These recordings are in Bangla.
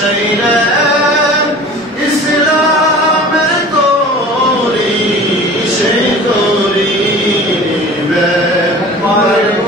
شيئا إسلام توري شيء توري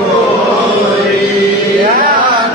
بمرقوري يا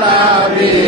نبي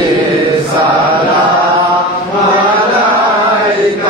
سلام عليك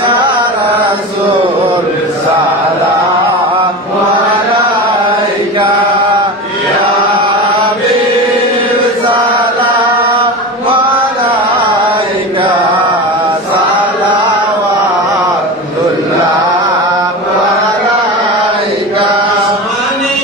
يا رسول سلام عليك يا حبيب سلام عليك صلوات الله عليك سمعني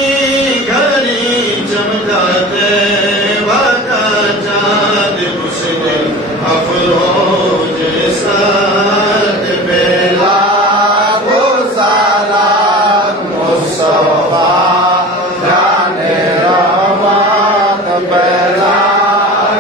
घरी चमकाते वका चाँद हुस्न अफरोज साथ बेला वो सलाम मुस्तफा जाने रहमत बेला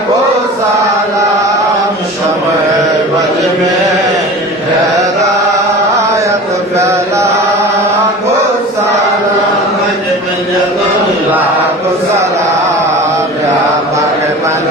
वो सलाम शम्ए बद में हिदायत बेला वो सलाम लाख सलाम या मन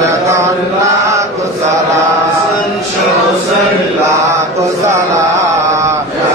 लाख सलाम शौसन लाख सलाम या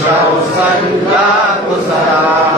शौसन लाख सलाम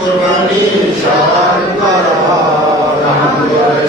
कुर्बानी शान करो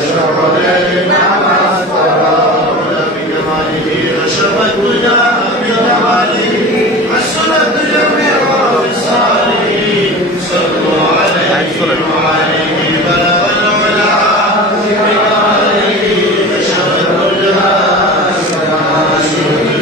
शबरे नमाज करो नबी जमाली रशबत दुनिया बिजमाली असलत जमीअ सालिहीन सल्लु अलैहि व अलैहि बलगल उला बिआलिही शरफुल जहान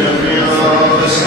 जमीअ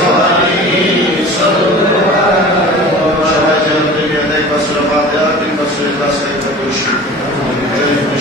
सालिहीन सल्लु अलैहि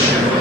व अलैहि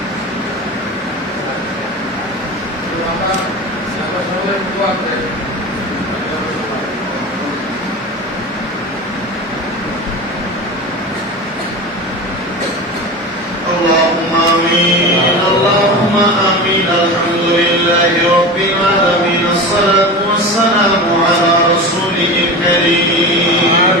اللهم آمين اللهم آمين الحمد لله رب العالمين الصلاة والسلام على رسوله الكريم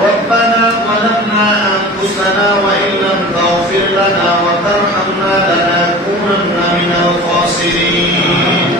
ربنا ظلمنا أنفسنا وإن لم تغفر لنا وترحمنا لنكونن من الخاسرين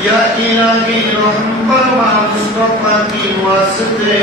يا إلهي رحمة مع مصطفى की वास्ते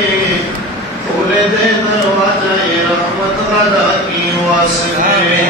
खोले दे दरवाजा रहमत अदा की वास्ते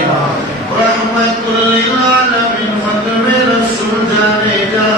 रहमतुल लिल आलमीन फज़ल में रसूल जाने जा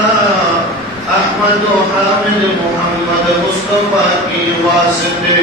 अहमद व हामिद मोहम्मद मुस्तफा की वास्ते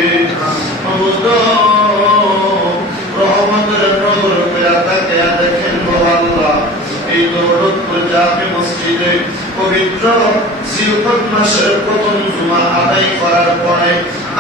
खुदा रहमत नूर पे अता किया देखें वो अल्लाह এই দৌলতপুর জামে মসজিদে পবিত্র জিলহজ মাসের প্রথম জুমা আদায় করার পরে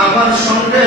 আমার সঙ্গে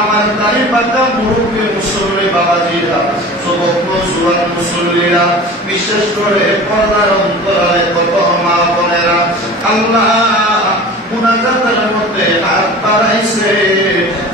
আমার দাড়ি পাকা মুরব্বী মুসল্লি বাবাজিরা যুবক জুয়ান মুসল্লিরা বিশেষ করে পর্দার অন্তরালে কত মা বোনেরা আল্লাহ মুনাজাতের মধ্যে হাত বাড়াইছে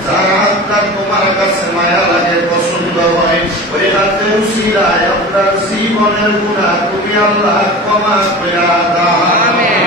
যারা হাতটা তোমার কাছে মায়া লাগে পছন্দ হয় ওই হাতের উসিলায় আপনার জীবনের গুনাহ তুমি আল্লাহ ক্ষমা করে দাও আমিন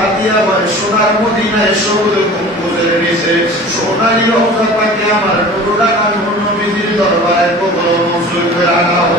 হাতিয়া হয় সোনার মদিনায় সবুজ গম্বুজের নিচে সোনালী রওজা পাকে আমার নুরুল আলম নবীর দরবারে কবুল মঞ্জুর করে নাও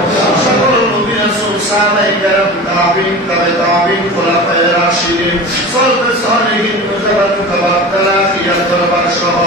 সকল নবী রাসূল সাহাবায়ে কেরাম তাবিঈন তাবে তাবিঈন খুলাফায়ে রাশিদিন সালফে সালিহিন মুজাবাত তাবাক্কালা খিয়ার দরবার সহ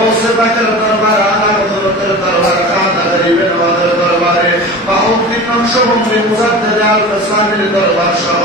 ওসে পাকের দরবার আলা হযরতের দরবার খানা গরিবের ওয়াদের দরবারে বাউদ্দিন নকশবন্দি মুজাদ্দিদ আল-কাসামির দরবার সহ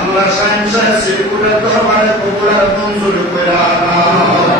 আল্লাহ শাহেনশাহ শ্রীপুরের দরবারে কবুল মঞ্জুর করে নাও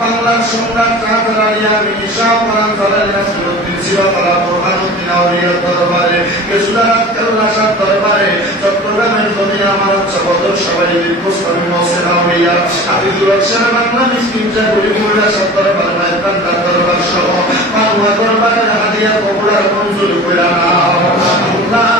বাংলার সম্রাট কাদের আলী আমিন শাহ পরান দলের নাসিরউদ্দিন সিরাতালা বুরহানুদ্দিন আউলিয়ার দরবারে কেসুদারাত কেল্লা শাহ দরবারে চট্টগ্রামের দুনিয়া আমার বদর সবাই প্রস্তাব মহসেন আউলিয়া হাবিবুল্লাহ সারা বাংলা মিসকিন যা গরিব মহিলা সব দরবার মায়ের কান্দার দরবার সহ পালুয়া দরবারের হাদিয়া কবুলার মঞ্জুর করে নাও আল্লাহ।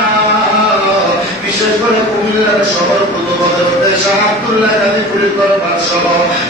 বিশেষ করে কুমিল্লার শহর পুতুবদরতে শাহ আব্দুল্লাহ গাজীপুরের দরবার সহ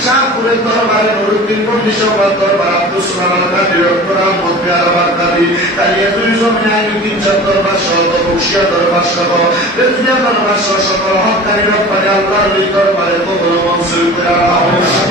শাহপুরের দরবারে নুরুদ্দিন পন্ডি সবার দরবার আব্দুল সুবহান কাদির রহমত বিহার বাগদাদি কালিয়া দুই জমিন আইনুদ্দিন চাঁদ দরবার সহ বক্সিয়া দরবার সহ রেজিয়া দরবার সহ সকল হকারী রব্বানি আল্লাহর ওই দরবারে কবুল মঞ্জুর করে নাও।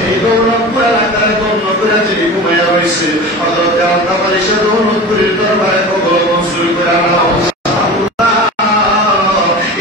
এই দৌলতপুর এলাকায় গণ্য করে যিনি ঘুমাইয়া রয়েছে হযরত আল্লাহ পালিশের দৌলতপুরের দরবারে কবুল মঞ্জুর করে নাও।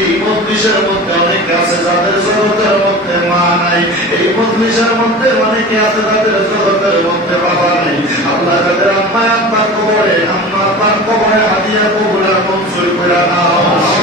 এই মজলিসের মধ্যে অনেকে আছে যাদের জগতের মধ্যে মা নাই, এই মজলিসের মধ্যে অনেকে আছে যাদের জগতের মধ্যে বাবা নাই। আল্লাহ তাদের আম্মা আব্বার কবরে আম্মা আব্বার কবরে হাদিয়া কবুলের মঞ্জুর করে নাও।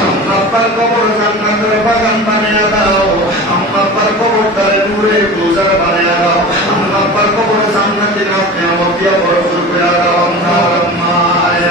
আম্মা আব্বার কবর জান্নাতের বাগান বানিয়ে দাও। আম্মা আব্বার কবরটারে নূরে গুলজার বানিয়ে দাও। আম্মা আব্বার কবর জান্নাতের নিয়ামত দিয়া ভরপুর করে দাও। আম্মা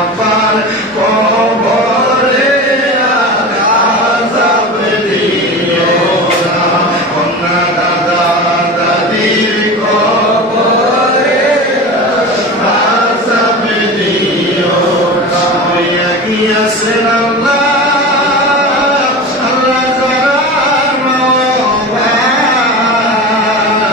আব্বার কবরে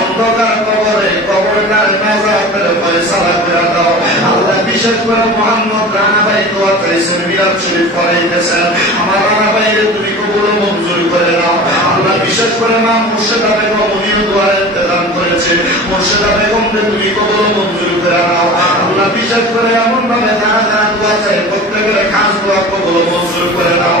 অন্ধকার কবরে কবরটার নাজাতের ফয়সালা করে দাও। আল্লাহ বিশেষ করে মুহাম্মদ রানা ভাই দোয়া করেছেন মিলাদ শরীফ পড়াইতেছেন, আমার রানা ভাইয়ের তুমি কবুল মঞ্জুর করে নাও। আল্লাহ বিশেষ করে মা মুর্শিদা বেগম উনিও দোয়ার ইন্তজাম করেছে, মুর্শিদা বেগমকে তুমি কবুল মঞ্জুর করে নাও। আল্লাহ বিশেষ করে এমন ভাবে যারা যারা দোয়া চাই প্রত্যেকের খাস দোয়া কবুল মঞ্জুর করে নাও।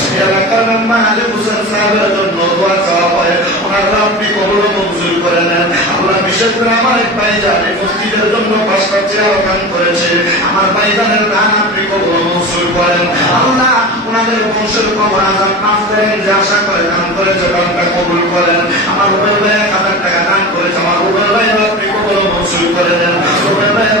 এলাকার মেম্বার আলী হোসেন সাহেবের জন্য দোয়া চাওয়া হয়, ওনারা আপনি কবুল মঞ্জুর করে নেন। আল্লাহ বিশেষ করে আমার এক ভাইজান এই মসজিদের জন্য 5টা চেয়ার দান করেছে, আমার ভাইজানের দান আপনি কবুল মঞ্জুর করেন। আল্লাহ ওনাদের বংশের কবর আযাব মাফ করেন, যে আশা করে দান করেছে দানটা কবুল করেন। আমার রুবেল ভাই 1000 টাকা দান করেছে, আমার রুবেল ভাই আপনি কবুল মঞ্জুর করে নেন। রুবেল ভাইয়ের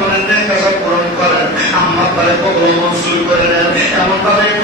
মনের নেক আশা পূরণ করেন, আম্মা পারে কবুল মঞ্জুর করে নেন। এমন ভাবে এই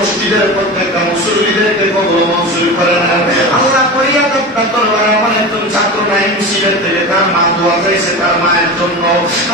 মসজিদের প্রত্যেকটা মুসল্লিদেরকে কবুল মঞ্জুর করে নেন। আল্লাহ করিয়া আপনার দরবারে আমার একজন ছাত্র নাইম সিলেট থেকে তার মা দোয়া চাইছে তার মায়ের জন্য।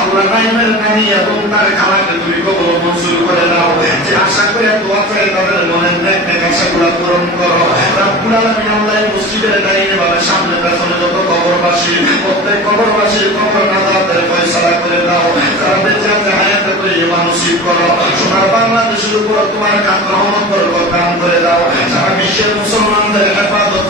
আল্লাহ নাইমের নানি এবং তার খালাকে তুমি কবুল মঞ্জুর করে নাও। যে আশা করে দোয়া চাই তাদের মনের নেক আশাগুলো পূরণ করো। রব্বুল আলামিন আল্লাহ এই মসজিদের দাঁড়িয়ে ভাবে সামনে পেছনে যত কবরবাসী প্রত্যেক কবরবাসীর কবর নাজাতের ফয়সালা করে দাও। যারা বেঁচে আছে হায়াতে করে ঈমান নসিব করো। সোনার বাংলাদেশের উপর তোমার রহমত বরকত দান করে দাও। সারা বিশ্বের মুসলমানদের হেফাজত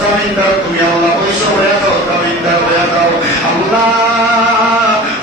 জামিনদার তুমি আল্লাহ পয়সা হয়ে দাও, জামিনদার হয়ে দাও। আল্লাহ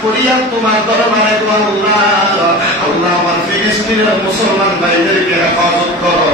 ফরিয়াদ তোমার দরবারে গো আল্লাহ। আল্লাহ আমার ফিলিস্তিনের মুসলমান ভাইদেরকে হেফাজত করো।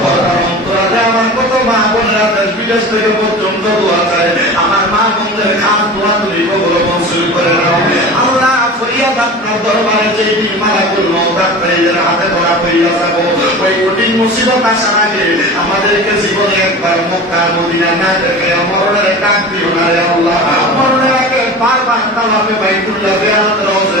অন্তরালে আমার কত মা বোনেরা দেশ বিদেশ থেকে পর্যন্ত দোয়া চায়, আমার মা বোনদের খাস দোয়া তুমি কবুল মঞ্জুর করে নাও। আল্লাহ ফরিয়াদ আপনার দরবারে যে মালাকুল মউত আপনাদের হাতে ধরা হইয়া যাবো, ওই কঠিন মুসিবত আসার আগে আমাদেরকে জীবনে একবার মক্কা মদিনা না দেখে মরণের ডাক দিও না রে আল্লাহ। মরণের আগে বারবার তাওয়াফে বাইতুল্লাহ জিয়ারত রওজা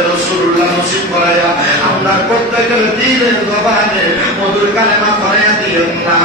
রাসূলুল্লাহ নসিব করায়া আমরা প্রত্যেকের দিলের জবানে মধুর কালেমা পড়াইয়া দিও না।